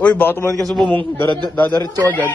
Uy, baka tumanin ka sa bumong. Dadaritso ka dyan.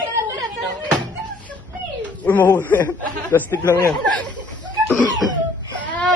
Uy, mahuli yan. Plastic lang yan.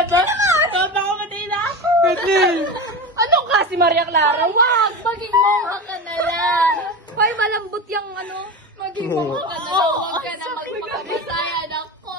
Baka matay na ako. Ano ka si Maria Clara? Wag! Maging mongha ka na lang. Pay malambot yung ano. Maging mongha ka na lang. Huwag ka na magpapatayan ako.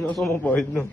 Nasa mong pahit no?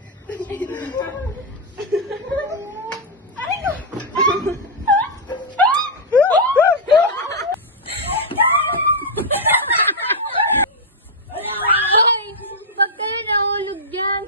Pag kayo nahulog dyan.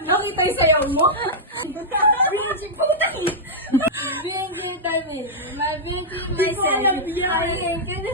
Nakita yung sayaw mo? Binji, putang yun. Binji, David. My Binji, myself. I ain't gonna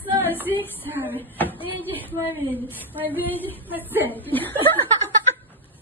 so six time. Binji, my Binji. My Binji, myself.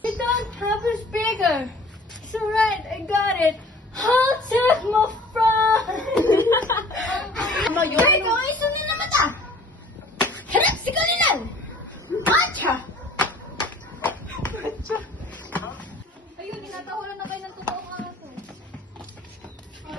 You don't have a speaker. It's alright, I got it. I'll take my friend. Ay, gawin sunin na mata. Harap si Kalilan. Matcha. Ayun, tinatawalan na kayo ng totoong aso.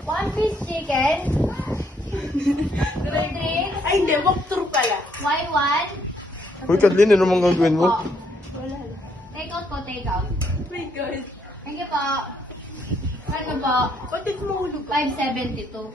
One piece chicken. Two drinks. Ay, hindi. Walkthrough pala. Wine one. Uy, Kathleen, ano naman gagawin mo? Take out po, take out. Oh my God. Thank you po. Ano po? Ba't di mahulog ka? 572.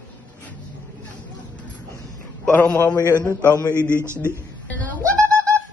Parang mga may tao may ADHD.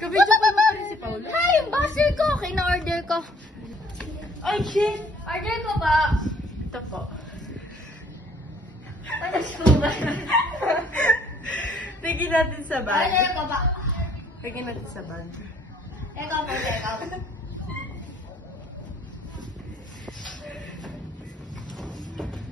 Kabidyo pa mo pa rin si Paula. Hi, yung buzzer ko. Kina-order ko. Ay, shit. Order ko ba? Ito po. Ano ko ba? Tignan natin sa bag. Order ko ba? Tignan natin sa bag. Take out po, take out.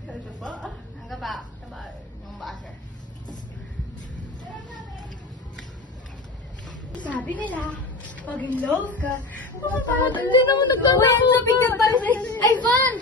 Ito po. Ang ba? Yung buzzer. Sabi nila, pag in love ka, hindi naman naglalaro. Sa bigyan tayo sa Ivan!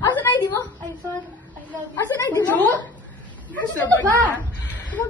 Asan ID mo? Ivan, I love you. Asan ID mo? Sa Ano bag ba? na.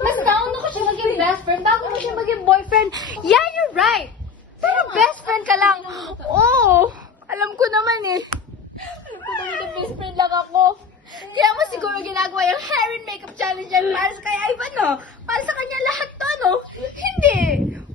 Mas nauna ko siya maging best friend bago mo siya maging boyfriend. Yeah, you're right! Pero best friend ka lang. Oo! Alam ko naman eh. Alam ko naman na best friend lang ako. Kaya mo siguro ginagawa yung hair and makeup challenge yan para sa kay Ivan, no? Para sa kanya lahat to, no? Hindi!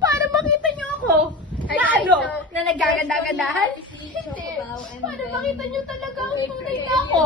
Para makita niyo ako. Na ano? Na nagaganda-gandahan? Hindi. Para makita niyo talaga ang tunay na ako.